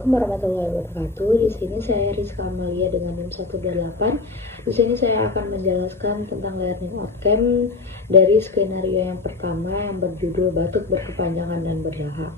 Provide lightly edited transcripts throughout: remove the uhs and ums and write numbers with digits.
Assalamualaikum warahmatullahi wabarakatuh. Di sini saya Rizka Amalia dengan NIM 18. Di sini saya akan menjelaskan tentang learning outcome dari skenario yang pertama yang berjudul batuk berkepanjangan dan berdahak.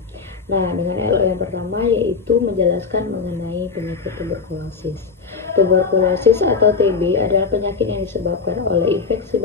Nah, dengan LO yang pertama yaitu menjelaskan mengenai penyakit tuberkulosis. Tuberkulosis atau TB adalah penyakit yang disebabkan oleh infeksi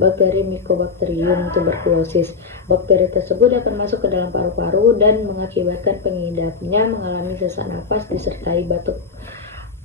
bakteri Mycobacterium tuberculosis. Bakteri tersebut dapat masuk ke dalam paru-paru dan mengakibatkan pengidapnya mengalami sesak napas disertai batuk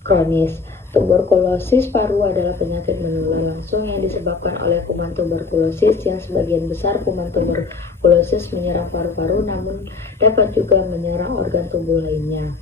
kronis. Tuberkulosis paru adalah penyakit menular langsung yang disebabkan oleh kuman tuberkulosis, yang sebagian besar kuman tuberkulosis menyerang paru-paru namun dapat juga menyerang organ tubuh lainnya.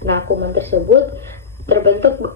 Nah, kuman tersebut berbentuk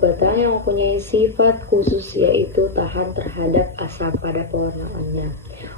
batang yang mempunyai sifat khusus yaitu tahan terhadap asam pada pewarnaannya.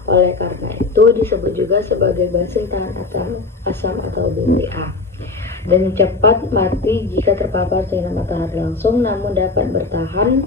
Oleh karena itu disebut juga sebagai basil tahan asam atau BTA. Dan cepat mati jika terpapar sinar matahari langsung, namun dapat bertahan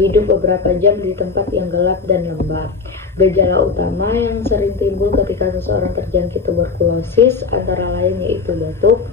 hidup beberapa jam di tempat yang gelap dan lembab. Gejala utama yang sering timbul ketika seseorang terjangkit tuberkulosis antara lain yaitu batuk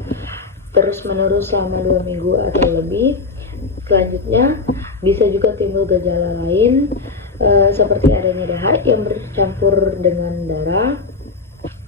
terus menerus selama 2 minggu atau lebih. Selanjutnya bisa juga timbul gejala lain seperti adanya dahak yang bercampur dengan darah,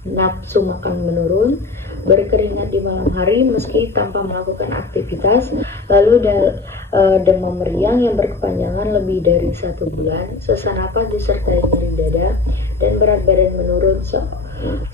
nafsu makan menurun, berkeringat di malam hari meski tanpa melakukan aktivitas, lalu demam meriang yang berkepanjangan lebih dari 1 bulan, sesak napas disertai nyeri dada, dan berat badan menurun.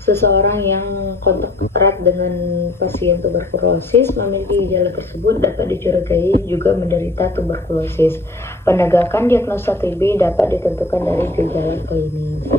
Seseorang yang kontak erat dengan pasien tuberkulosis memiliki gejala tersebut dapat dicurigai juga menderita tuberkulosis. Penegakan diagnosa TB dapat ditentukan dari gejala klinis.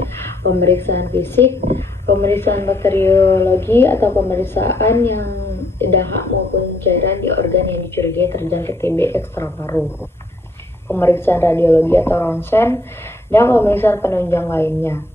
Pemeriksaan fisik, pemeriksaan bakteriologi atau pemeriksaan yang dahak maupun cairan di organ yang dicurigai terjangkit TB ekstraparu. Pemeriksaan radiologi atau ronsen dan pemeriksaan penunjang lainnya.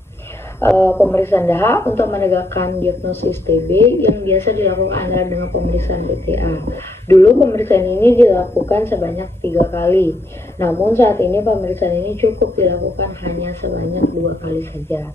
Pemeriksaan dahak untuk menegakkan diagnosis TB yang biasa dilakukan adalah dengan pemeriksaan BTA. Dulu pemeriksaan ini dilakukan sebanyak 3 kali, namun saat ini pemeriksaan ini cukup dilakukan hanya sebanyak 2 kali saja,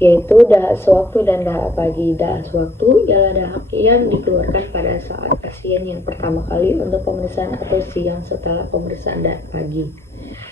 yaitu dahak sewaktu dan dahak pagi. Dahak sewaktu ialah dahak yang dikeluarkan pada saat pasien yang pertama kali untuk pemeriksaan atau siang setelah pemeriksaan dahak pagi.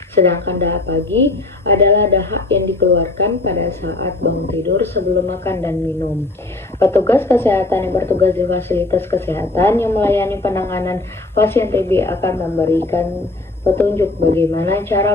Sedangkan dahak pagi adalah dahak yang dikeluarkan pada saat bangun tidur sebelum makan dan minum. Petugas kesehatan yang bertugas di fasilitas kesehatan yang melayani penanganan pasien TB akan memberikan petunjuk bagaimana cara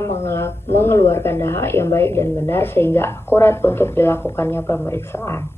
mengeluarkan dahak yang baik dan benar sehingga akurat untuk dilakukannya pemeriksaan.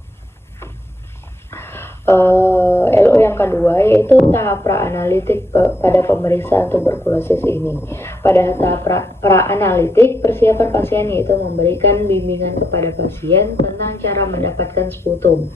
LO yang kedua yaitu tahap pra-analitik pada pemeriksaan tuberkulosis ini. Pada tahap pra-analitik, persiapan pasien yaitu memberikan bimbingan kepada pasien tentang cara mendapatkan sputum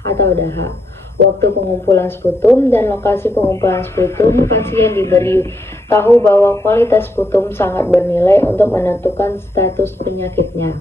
atau dahak, waktu pengumpulan sputum dan lokasi pengumpulan sputum. Pasien diberi tahu bahwa kualitas sputum sangat bernilai untuk menentukan status penyakitnya.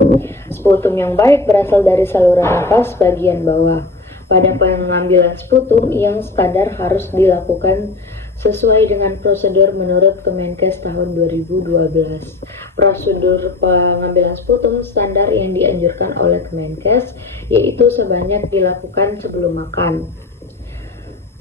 Sputum yang baik berasal dari saluran nafas bagian bawah. Pada pengambilan sputum yang standar harus dilakukan sesuai dengan prosedur menurut Kemenkes tahun 2012. Prosedur pengambilan sputum standar yang dianjurkan oleh Kemenkes yaitu sebanyak dilakukan sebelum makan.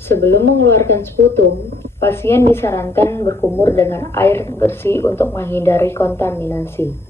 Sebelum mengeluarkan sputum, pasien disarankan berkumur dengan air bersih untuk menghindari kontaminasi.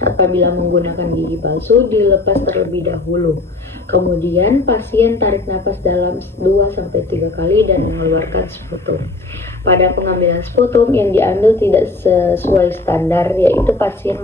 Apabila menggunakan gigi palsu, dilepas terlebih dahulu. Kemudian pasien tarik napas dalam 2-3 kali dan mengeluarkan sputum. Pada pengambilan sputum yang diambil tidak sesuai standar, yaitu pasien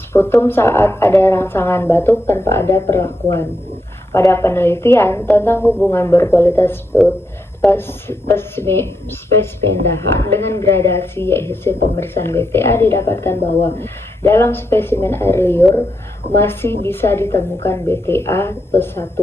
sputum saat ada rangsangan batuk tanpa ada perlakuan. Pada penelitian tentang hubungan berkualitas spesimen dahak dengan gradasi hasil pemeriksaan BTA didapatkan bahwa dalam spesimen air liur masih bisa ditemukan BTA plus 1.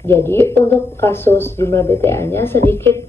Jadi untuk kasus jumlah BTA-nya sedikit,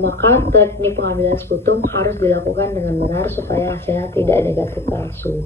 maka teknik pengambilan sputum harus dilakukan dengan benar supaya hasilnya tidak negatif palsu.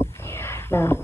Nah,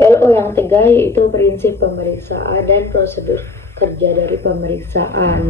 LO yang 3 yaitu prinsip pemeriksaan dan prosedur kerja dari pemeriksaan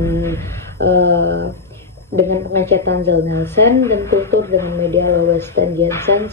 dengan pengecetan Zell-Nielsen dan kultur dengan media Lowes dan Jensen.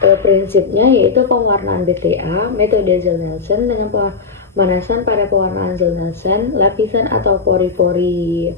Prinsipnya yaitu pewarnaan BTA, metode Zell-Nielsen dengan pemanasan pada pewarnaan Zell-Nielsen, lapisan atau pori-pori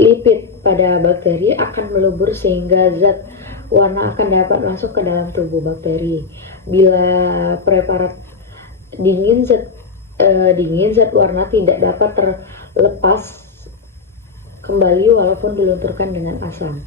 lipid pada bakteri akan melebur sehingga zat warna akan dapat masuk ke dalam tubuh bakteri. Bila preparat dingin, zat warna tidak dapat terlepas kembali walaupun dilunturkan dengan asam.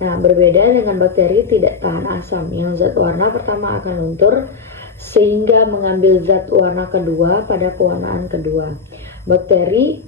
Nah, berbeda dengan bakteri tidak tahan asam, yang zat warna pertama akan luntur sehingga mengambil zat warna kedua pada pewarnaan kedua. Bakteri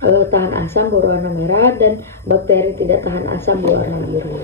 tahan asam berwarna merah dan bakteri tidak tahan asam berwarna biru.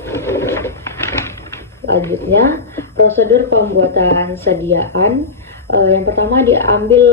Lanjutnya, prosedur pembuatan sediaan. Yang pertama, diambil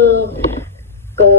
ke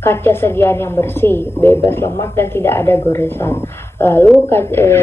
kaca sediaan yang bersih, bebas lemak dan tidak ada goresan. Lalu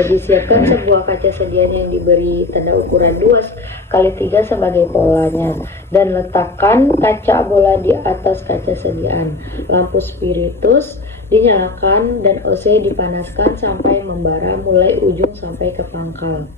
disiapkan sebuah kaca sediaan yang diberi tanda ukuran 2x3 sebagai polanya, dan letakkan kaca bola di atas kaca sediaan. Lampu spiritus dinyalakan dan OC dipanaskan sampai membara mulai ujung sampai ke pangkal.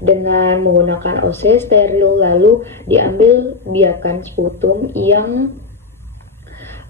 Dengan menggunakan OC steril, lalu biarkan sputum yang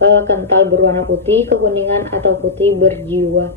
kental berwarna putih, kekuningan atau putih berjiwa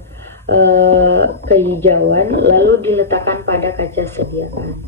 kehijauan, lalu diletakkan pada kaca sediaan.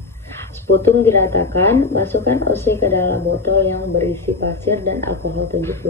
Sputum diratakan, masukkan OC ke dalam botol yang berisi pasir dan alkohol 70%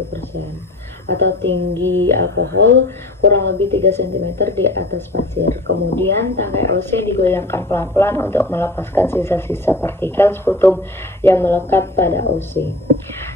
atau tinggi alkohol kurang lebih 3 cm di atas pasir. Kemudian tangkai OC digoyangkan pelan-pelan untuk melepaskan sisa-sisa partikel sputum yang melekat pada OC.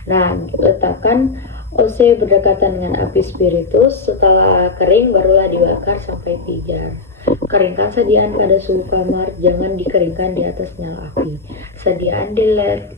Nah, letakkan OC berdekatan dengan api spiritus. Setelah kering barulah dibakar sampai pijar. Keringkan sediaan pada suhu kamar, jangan dikeringkan di atas nyala api. Sediaan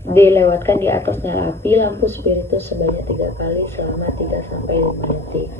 dilewatkan di atas nyala api lampu spiritus sebanyak 3 kali selama 3-5 detik.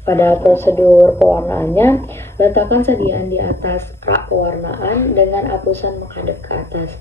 Pada prosedur pewarnaannya, letakkan sediaan di atas rak pewarnaan dengan apusan menghadap ke atas.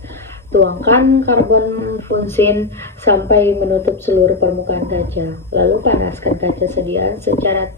Tuangkan karbon funsin sampai menutup seluruh permukaan kaca. Lalu panaskan kaca sediaan secara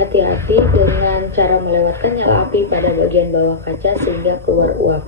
hati-hati dengan cara melewatkan nyala api pada bagian bawah kaca sehingga keluar uap.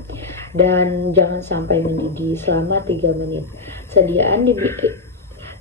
Dan jangan sampai mendidih selama 3 menit. Sediaan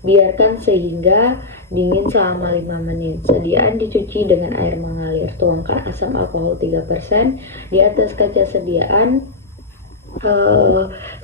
biarkan sehingga dingin selama 5 menit. Sediaan dicuci dengan air mengalir. Tuangkan asam alkohol 3% di atas kaca sediaan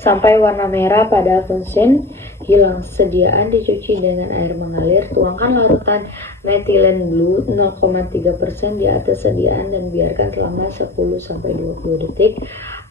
sampai warna merah pada funsin hilang. Sediaan dicuci dengan air mengalir. Tuangkan larutan metilen blue 0,3% di atas sediaan dan biarkan selama 10-20 detik,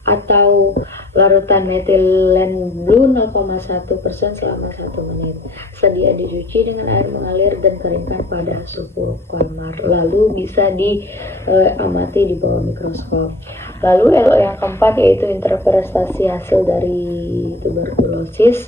atau larutan metilen blue 0,1% selama 1 menit. Sediaan dicuci dengan air mengalir dan keringkan pada suhu kamar, lalu bisa diamati di bawah mikroskop. Lalu LO yang keempat yaitu interpretasi hasil dari tuberkulosis,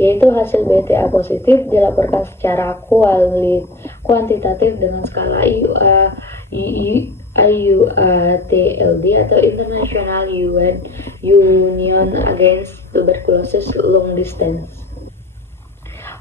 yaitu hasil BTA positif dilaporkan secara kuantitatif dengan skala IUATLD atau International Union Against Tuberculosis Long Distance.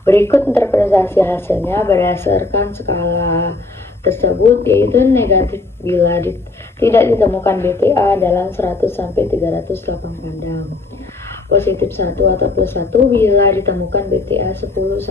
Berikut interpretasi hasilnya berdasarkan skala tersebut, yaitu negatif bila tidak ditemukan BTA dalam 100-300 lapang pandang, positif 1 atau plus 1 bila ditemukan BTA 10-99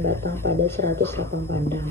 batang pada 100 lapang pandang.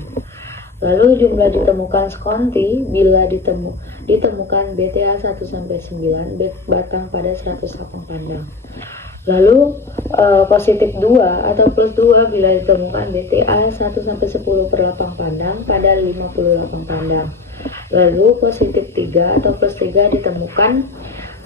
Lalu jumlah ditemukan skonti bila ditemukan BTA 1-9 batang pada 100 lapang pandang. Lalu positif 2 atau plus 2 bila ditemukan BTA 1-10 per lapang pandang pada 50 lapang pandang. Lalu positif 3 atau plus 3 ditemukan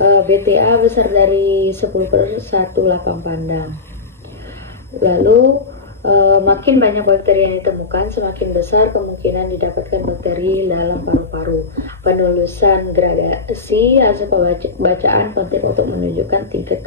BTA besar dari 10 per 1 lapang pandang. Lalu makin banyak bakteri yang ditemukan, semakin besar kemungkinan didapatkan bakteri dalam paru-paru. Penulisan gradasi hasil bacaan penting untuk menunjukkan tingkat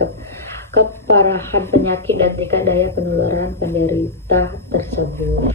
keparahan penyakit dan tingkat daya penularan penderita tersebut.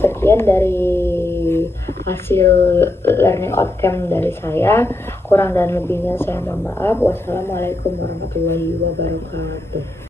Sekian dari hasil learning outcome dari saya. Kurang dan lebihnya saya mohon maaf. Wassalamualaikum warahmatullahi wabarakatuh.